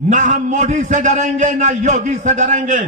ना हम मोदी से डरेंगे ना योगी से डरेंगे।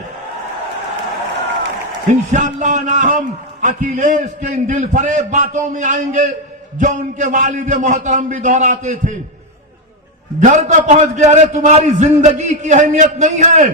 इंशाअल्लाह ना हम अखिलेश के इन दिलफरेब बातों में आएंगे जो उनके वालिद मोहतरम भी दोहराते थे। घर को पहुंच गया, अरे तुम्हारी जिंदगी की अहमियत नहीं है,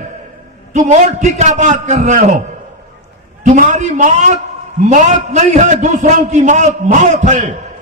तुम वोट की क्या बात कर रहे हो? तुम्हारी मौत मौत नहीं है, दूसरों की मौत मौत है।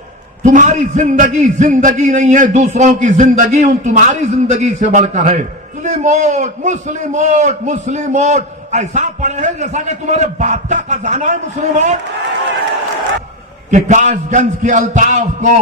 तुम्हारी जिंदगी जिंदगी नहीं है, दूसरों की जिंदगी उन तुम्हारी जिंदगी से बढ़कर है। मुस्लिम वोट मुस्लिम वोट मुस्लिम वोट ऐसा पड़े है जैसा कि तुम्हारे बाप का खजाना है मुस्लिम वोट। कि काशगंज के अल्ताफ को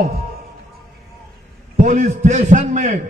पुलिस स्टेशन में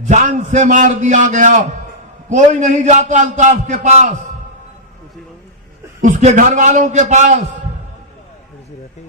जान से मार दिया गया। कोई नहीं जाता अल्ताफ के पास, उसके घर वालों के पास।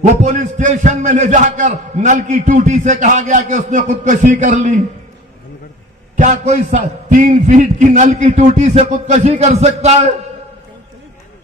वो पुलिस स्टेशन में ले जाकर नल की टूटी से कहा गया कि उसने खुदकुशी कर ली। क्या कोई 3 फीट की नल की टूटी से खुदकुशी कर सकता है?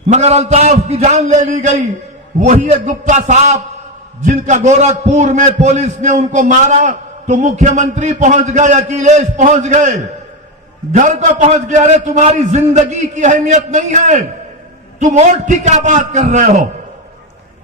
मगर अल्ताफ की जान ले ली गई। वही एक गुप्ता साहब जिनका गोरखपुर में पुलिस ने उनको मारा तो मुख्यमंत्री पहुंच गए, अखिलेश पहुंच गए, घर को पहुंच गया। अरे तुम्हारी जिंदगी की अहमियत नहीं है, तुम वोट की क्या बात कर रहे हो?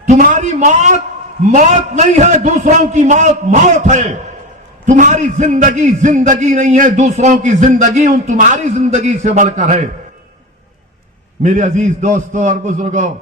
तुम्हारी मौत मौत नहीं है, दूसरों की मौत मौत है। तुम्हारी जिंदगी जिंदगी नहीं है, दूसरों की जिंदगी उन तुम्हारी जिंदगी से बढ़कर है। मेरे अजीज दोस्तों और बुजुर्गों,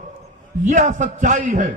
यह सच्चाई है।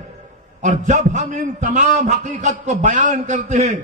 और जब हम इन तमाम हकीकत को बयान करते हैं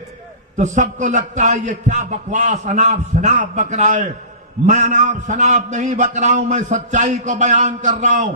तो सबको लगता है ये क्या बकवास अनाप शनाप बक रहा है। मैं अनाप शनाप नहीं बक रहा हूं, मैं सच्चाई को बयान कर रहा हूं।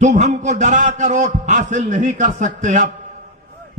तुम हमको डरा कर वोट हासिल नहीं कर सकते। अब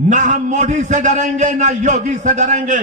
ना हम मोदी से डरेंगे ना योगी से डरेंगे।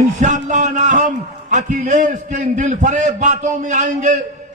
इंशाअल्लाह ना हम अखिलेश के इन दिलफरेब बातों में आएंगे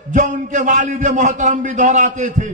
जो उनके वालिद मोहतरम भी दोहराते थे।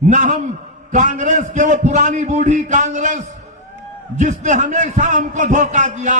ना हम कांग्रेस के वो पुरानी बूढ़ी कांग्रेस जिसने हमेशा हमको धोखा दिया।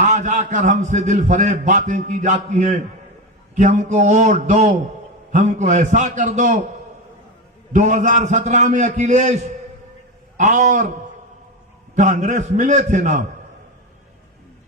आज आकर हमसे दिलफरेब बातें की जाती हैं कि हमको वोट दो, हमको ऐसा कर दो। 2017 में अखिलेश और कांग्रेस मिले थे ना,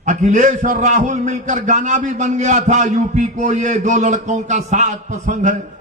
अखिलेश और राहुल मिलकर गाना भी बन गया था, यूपी को ये 2 लड़कों का साथ पसंद है।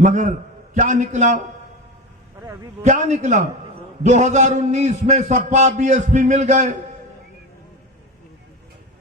मगर क्या निकला? क्या निकला? 2019 में सपा बीएसपी मिल गए,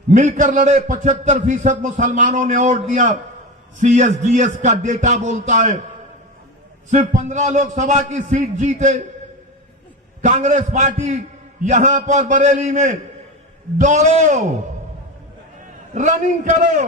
मिलकर लड़े। 75% मुसलमानों ने वोट दिया। सीएसडीएस का डेटा बोलता है सिर्फ 15 लोकसभा की सीट जीते। कांग्रेस पार्टी यहां पर बरेली में दौड़ो, रनिंग करो,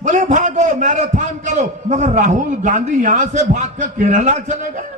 बोले भागो, मैराथन करो। मगर राहुल गांधी यहां से भागकर केरला चले गए।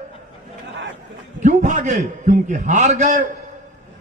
क्यों भागे? क्योंकि हार गए।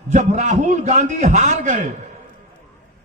जब राहुल गांधी हार गए,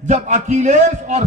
जब अखिलेश और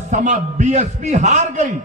बीएसपी हार गई,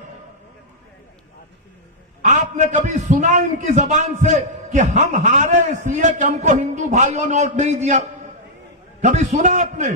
आपने कभी सुना इनकी जबान से कि हम हारे इसलिए कि हमको हिंदू भाइयों ने वोट नहीं दिया? कभी सुना आपने?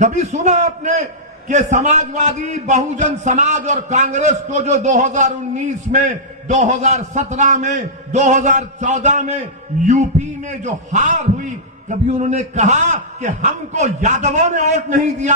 कभी सुना आपने कि समाजवादी बहुजन समाज और कांग्रेस को जो 2019 में, 2017 में, 2014 में यूपी में जो हार हुई, कभी उन्होंने कहा कि हमको यादवों ने वोट नहीं दिया?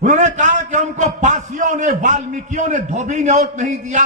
उन्होंने कहा कि हमको पासियों ने, वाल्मीकियों ने, धोबी ने वोट नहीं दिया?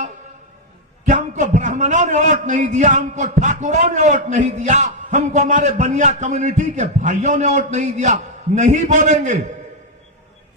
कि हमको ब्राह्मणों ने वोट नहीं दिया, हमको ठाकुरों ने वोट नहीं दिया, हमको हमारे बनिया कम्युनिटी के भाइयों ने वोट नहीं दिया? नहीं बोलेंगे।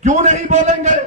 क्यों नहीं बोलेंगे?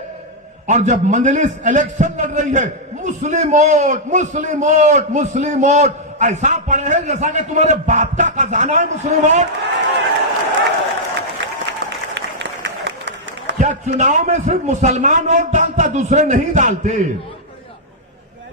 और जब मजलिस इलेक्शन लड़ रही है, मुस्लिम वोट मुस्लिम वोट मुस्लिम वोट ऐसा पड़े है जैसा कि तुम्हारे बाप का खजाना है मुस्लिम वोट। क्या चुनाव में सिर्फ मुसलमान वोट डालता, दूसरे नहीं डालते?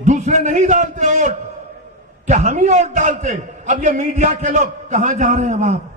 दूसरे नहीं डालते वोट? क्या हम ही वोट डालते? अब ये मीडिया के लोग कहां जा रहे हैं? अब आप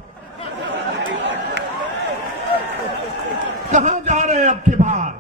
कहां जा रहे हैं? अब की बार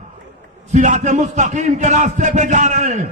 सिराते मुस्तकीम के रास्ते पे जा रहे हैं।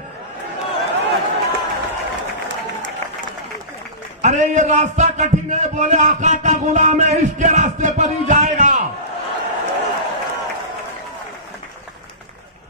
अरे ये रास्ता कठिन है, बोले आका का गुलाम है, इश्क के रास्ते पर ही जाएगा।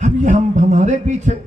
अब ये हम हमारे पीछे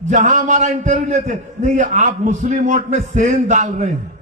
जहां हमारा इंटरव्यू लेते, नहीं ये आप मुस्लिम वोट में सेंध डाल रहे हैं।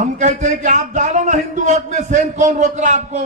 हम कहते हैं कि आप डालो ना हिंदू वोट में सेंध, कौन रोक रहा आपको?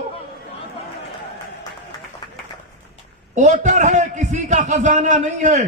वोटर है, किसी का खजाना नहीं है,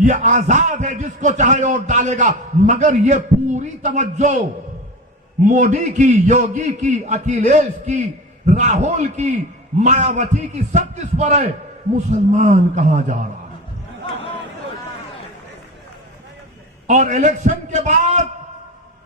ये आजाद है, जिसको चाहे वोट डालेगा। मगर ये पूरी तवज्जो मोदी की, योगी की, अखिलेश की, राहुल की, मायावती की, सब किस पर है? मुसलमान कहां जा रहा है? और इलेक्शन के बाद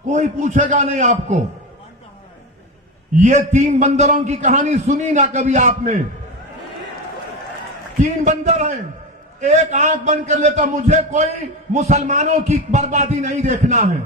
कोई पूछेगा नहीं आपको। ये 3 बंदरों की कहानी सुनी ना कभी आपने? 3 बंदर हैं, एक आंख बंद कर लेता, मुझे कोई मुसलमानों की बर्बादी नहीं देखना है।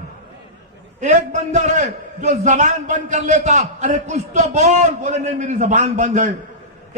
एक बंदर है जो जबान बंद कर लेता, अरे कुछ तो बोल, बोले नहीं मेरी जबान बंद है।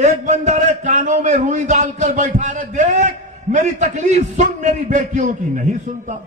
एक बंदर है कानों में रुई डालकर बैठा रहे, देख मेरी तकलीफ सुन, मेरी बेटियों की नहीं सुनता।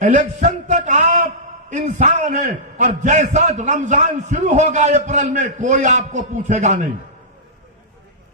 इलेक्शन तक आप इंसान हैं, और जैसा रमजान शुरू होगा अप्रैल में, कोई आपको पूछेगा नहीं।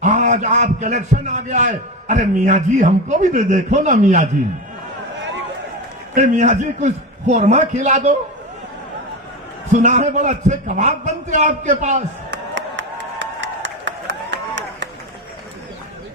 आज आपका इलेक्शन आ गया है, अरे मियाँ जी हमको भी तो देखो ना मियाँ जी, मियाँ जी कुछ खोरमा खिला दो, सुना है बड़ा अच्छे कबाब बनते हैं आपके पास।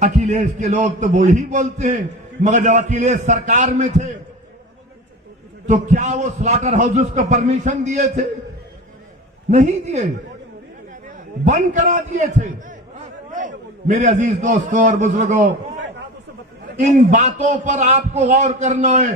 अखिलेश के लोग तो वो ही बोलते हैं, मगर जब अखिलेश सरकार में थे तो क्या वो स्लॉटर हाउसेस को परमिशन दिए थे? नहीं दिए, बंद करा दिए थे। मेरे अजीज दोस्तों और बुजुर्गों, इन बातों पर आपको गौर करना है।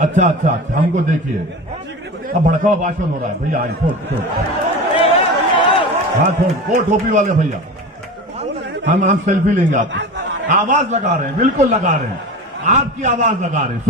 अच्छा, हमको देखिए, अब भड़कावा भाषण हो रहा है भैया, छोड़ हाँ छोड़, टोपी वाले भैया, हम सेल्फी लेंगे आपकी। आवाज लगा रहे हैं, बिल्कुल लगा रहे हैं, आपकी आवाज लगा रहे हैं।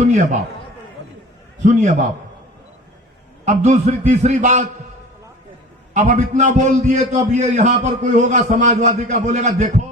सुनिए बाप। अब दूसरी तीसरी बात, अब इतना बोल दिए तो अब ये यहां पर कोई होगा समाजवादी का, बोलेगा देखो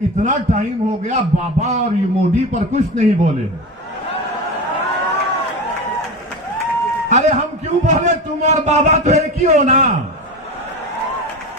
इतना टाइम हो गया बाबा और ये मोदी पर कुछ नहीं बोले। अरे हम क्यों बोले? तुम और बाबा तो एक ही हो ना,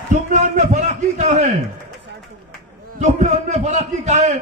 तुम में उनमें फर्क ही क्या है?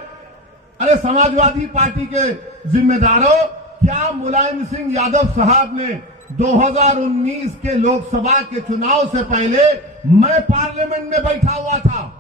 अरे समाजवादी पार्टी के जिम्मेदारों, क्या मुलायम सिंह यादव साहब ने 2019 के लोकसभा के चुनाव से पहले, मैं पार्लियामेंट में बैठा हुआ था,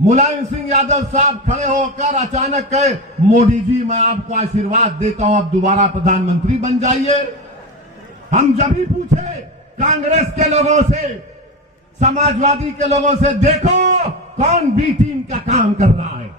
मुलायम सिंह यादव साहब खड़े होकर अचानक कहे, मोदी जी मैं आपको आशीर्वाद देता हूं, आप दोबारा प्रधानमंत्री बन जाइए। हम जब भी पूछे कांग्रेस के लोगों से, समाजवादी के लोगों से, देखो कौन बी टीम का काम कर रहा है,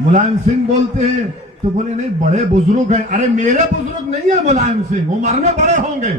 मुलायम सिंह बोलते हैं, तो बोले नहीं बड़े बुजुर्ग हैं। अरे मेरे बुजुर्ग नहीं है मुलायम सिंह, उम्र में बड़े होंगे,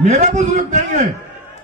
मेरे बुजुर्ग नहीं है,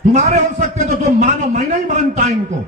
तुम्हारे हो सकते तो तुम मानो, मैं नहीं मानता इनको,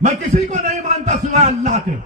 मैं किसी को नहीं मानता सिवाय अल्लाह के।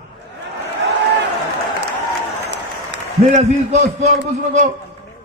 मेरे अजीज दोस्तों और बुजुर्गों,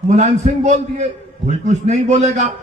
मुलायम सिंह बोल दिए, कोई कुछ नहीं बोलेगा।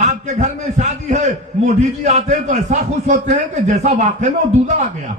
आपके घर में शादी है, मोदी जी आते हैं तो ऐसा खुश होते हैं कि जैसा वाकई में वो दूल्हा आ गया।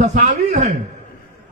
तस्वीर है,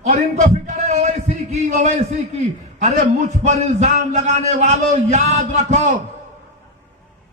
और इनको फिक्र है ओवैसी की। अरे मुझ पर इल्जाम लगाने वालों, याद रखो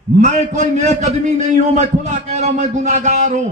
मैं कोई नेक आदमी नहीं हूं, मैं खुला कह रहा हूं, मैं गुनाहगार हूं,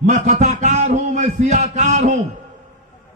मैं खताकार हूं, मैं सियाकार हूं,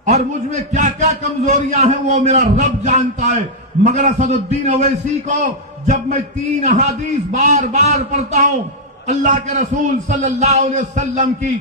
और मुझ में क्या क्या कमजोरियां हैं वो मेरा रब जानता है। मगर असदुद्दीन ओवैसी को जब मैं 3 अहादीस बार बार पढ़ता हूं अल्लाह के रसूल सल्लल्लाहु अलैहि वसल्लम की,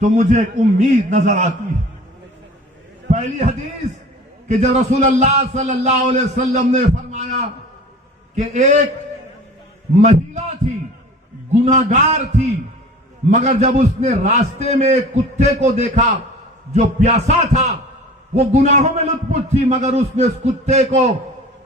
तो मुझे एक उम्मीद नजर आती है। पहली हदीस कि जब रसूल अल्लाह सल्लल्लाहु अलैहि वसल्लम ने फरमाया कि एक महिला थी, गुनाहगार थी, मगर जब उसने रास्ते में एक कुत्ते को देखा जो प्यासा था, वो गुनाहों में लुत्फुत थी, मगर उसने उस कुत्ते को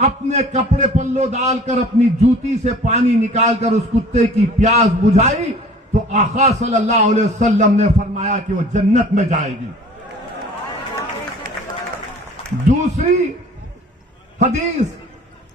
अपने कपड़े पल्लो डालकर अपनी जूती से पानी निकालकर उस कुत्ते की प्यास बुझाई, तो आका सल्लल्लाहु अलैहि वसल्लम ने फरमाया कि वो जन्नत में जाएगी। दूसरी हदीस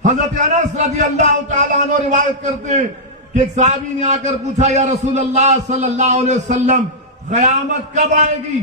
हजरत अनस रज़ियल्लाहु ताला अन्हु रिवायत करते हैं कि एक सहाबी ने आकर पूछा, या रसूल अल्लाह सल्लल्लाहु अलैहि वसल्लम क़यामत कब आएगी?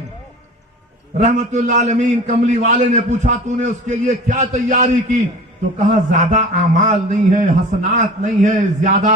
रहमतुल्लाह अलमीन कमली वाले ने पूछा, तूने उसके लिए क्या तैयारी की? तो कहा ज्यादा आमाल नहीं है, हसनात नहीं है, ज्यादा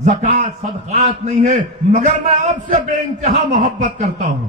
ज़कात सदकात नहीं है, मगर मैं आपसे बेइंतहा मोहब्बत करता हूं।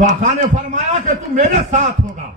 तो आका ने फरमाया कि तू मेरे साथ होगा।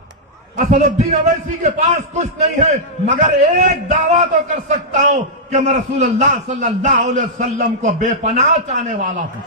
असदुद्दीन अवैसी के पास कुछ नहीं है, मगर एक दावा तो कर सकता हूं कि मैं रसूलुल्लाह सल्लल्लाहु अलैहि वसल्लम को बेपनाह चाहने वाला हूं।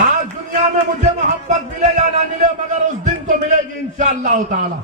आज दुनिया में मुझे मोहब्बत मिले या ना मिले, मगर उस दिन तो मिलेगी इंशाअल्लाह ताला।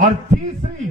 और तीसरी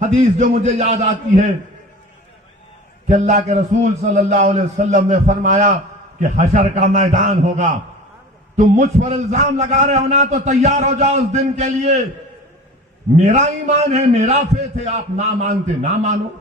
हदीस जो मुझे याद आती है कि अल्लाह के रसूल सल्लल्लाहु अलैहि वसल्लम ने फरमाया कि हशर का मैदान होगा, तुम मुझ पर इल्जाम लगा रहे हो ना, तो तैयार हो जाओ उस दिन के लिए। मेरा ईमान है, मेरा फेथ है, आप ना मानते ना मानो।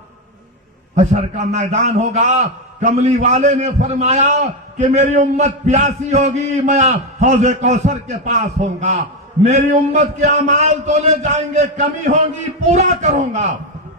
हशर का मैदान होगा, कमली वाले ने फरमाया कि मेरी उम्मत प्यासी होगी, मैं हौज़े कौसर के पास होऊंगा, मेरी उम्मत के अमाल तोले जाएंगे, कमी होगी पूरा करूंगा।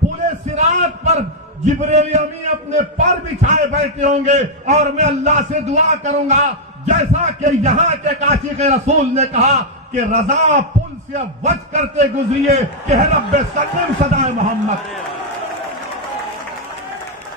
पूरे सिरात पर जिब्रील अमी अपने पर बिछाए बैठे होंगे और मैं अल्लाह से दुआ करूंगा, जैसा कि यहां के काशिक़ रसूल ने कहा कि रजा पुल से वज करते गुजरिए कि है रब्बे सल्लम सदाए मोहम्मद।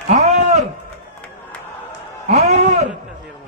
और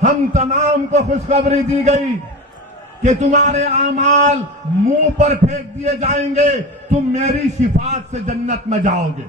हम तमाम को खुशखबरी दी गई कि तुम्हारे आमाल मुंह पर फेंक दिए जाएंगे, तुम मेरी शिफात से जन्नत में जाओगे।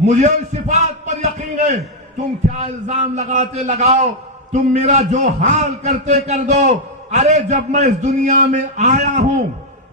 मुझे उस शिफात पर यकीन है। तुम क्या इल्जाम लगाते लगाओ, तुम मेरा जो हाल करते कर दो। अरे जब मैं इस दुनिया में आया हूं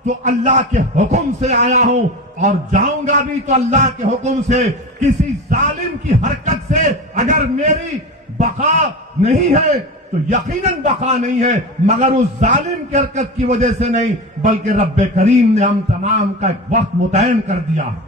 तो अल्लाह के हुक्म से आया हूं और जाऊंगा भी तो अल्लाह के हुक्म से। किसी जालिम की हरकत से अगर मेरी बका नहीं है तो यकीनन बका नहीं है, मगर उस जालिम की हरकत की वजह से नहीं, बल्कि रब्बे करीम ने हम तमाम का एक वक्त मुतयन कर दिया है,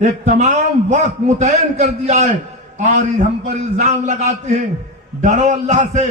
एक तमाम वक्त मुतयन कर दिया है। और हम पर इल्जाम लगाते हैं। डरो अल्लाह से।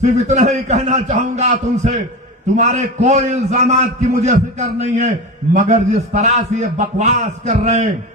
सिर्फ इतना ही कहना चाहूंगा तुमसे, तुम्हारे कोई इल्जामात की मुझे फिक्र नहीं है, मगर जिस तरह से ये बकवास कर रहे हैं,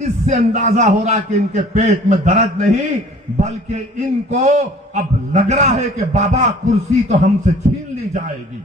इससे अंदाजा हो रहा कि इनके पेट में दर्द नहीं, बल्कि इनको अब लग रहा है कि बाबा कुर्सी तो हमसे छीन ली जाएगी।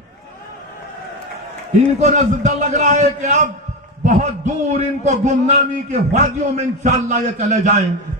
इनको नजर लग रहा है कि अब बहुत दूर इनको गुमनामी के वादियों में इंशाअल्लाह ये चले जाएंगे।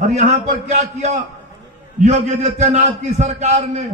और यहां पर क्या किया योगी आदित्यनाथ की सरकार ने?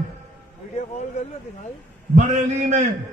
बरेली में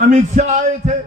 अमित शाह आए थे,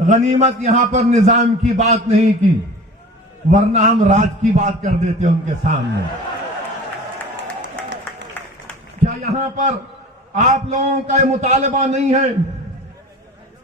गनीमत यहां पर निजाम की बात नहीं की, वरना हम राज की बात कर देते उनके सामने। क्या यहां पर आप लोगों का मुतालबा नहीं है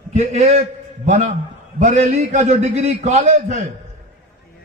कि एक बरेली का जो डिग्री कॉलेज है,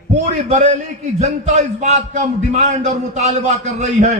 पूरी बरेली की जनता इस बात का डिमांड और मुतालबा कर रही है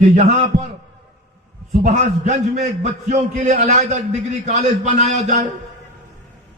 कि यहां पर सुभाषगंज में एक बच्चों के लिए अलहदा डिग्री कॉलेज बनाया जाए,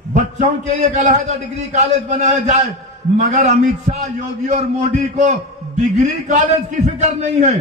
बच्चों के लिए एक अलहदा डिग्री कॉलेज बनाया जाए। मगर अमित शाह, योगी और मोदी को डिग्री कॉलेज की फिक्र नहीं है,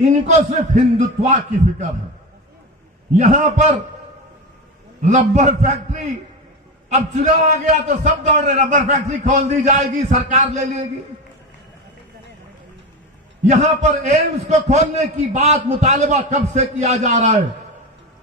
इनको सिर्फ हिंदुत्व की फिक्र है। यहां पर रबर फैक्ट्री, अब चुनाव आ गया तो सब दौड़ रहे, रबर फैक्ट्री खोल दी जाएगी, सरकार ले लेगी। यहां पर एम्स को खोलने की बात मुतालबा कब से किया जा रहा है,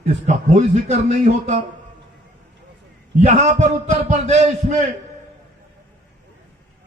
इसका कोई जिक्र नहीं होता। यहां पर उत्तर प्रदेश में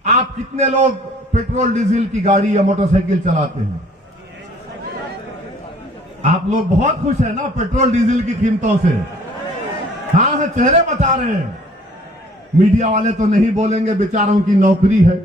आप कितने लोग पेट्रोल डीजल की गाड़ी या मोटरसाइकिल चलाते हैं? आप लोग बहुत खुश है ना पेट्रोल डीजल की कीमतों से? हाँ, चेहरे बता रहे हैं। मीडिया वाले तो नहीं बोलेंगे, बेचारों की नौकरी है।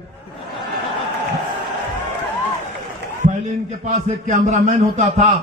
पहले इनके पास एक कैमरामैन होता था,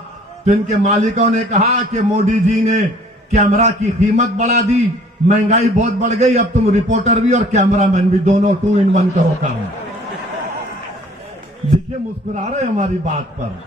तो इनके मालिकों ने कहा कि मोदी जी ने कैमरा की कीमत बढ़ा दी, महंगाई बहुत बढ़ गई, अब तुम रिपोर्टर भी और कैमरामैन भी, दोनों 2 in 1 करो काम। देखिए मुस्कुरा रहे हमारी बात पर।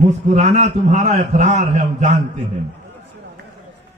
मुस्कुराना तुम्हारा इकरार है, हम जानते हैं।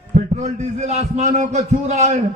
पेट्रोल डीजल आसमानों को छू रहा है,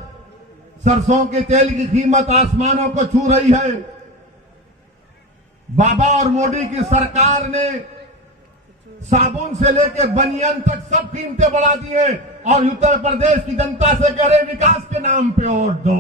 सरसों के तेल की कीमत आसमानों को छू रही है। बाबा और मोदी की सरकार ने साबुन से लेकर बनियान तक सब कीमतें बढ़ा दी हैं और उत्तर प्रदेश की जनता से कह रहे विकास के नाम पे वोट दो।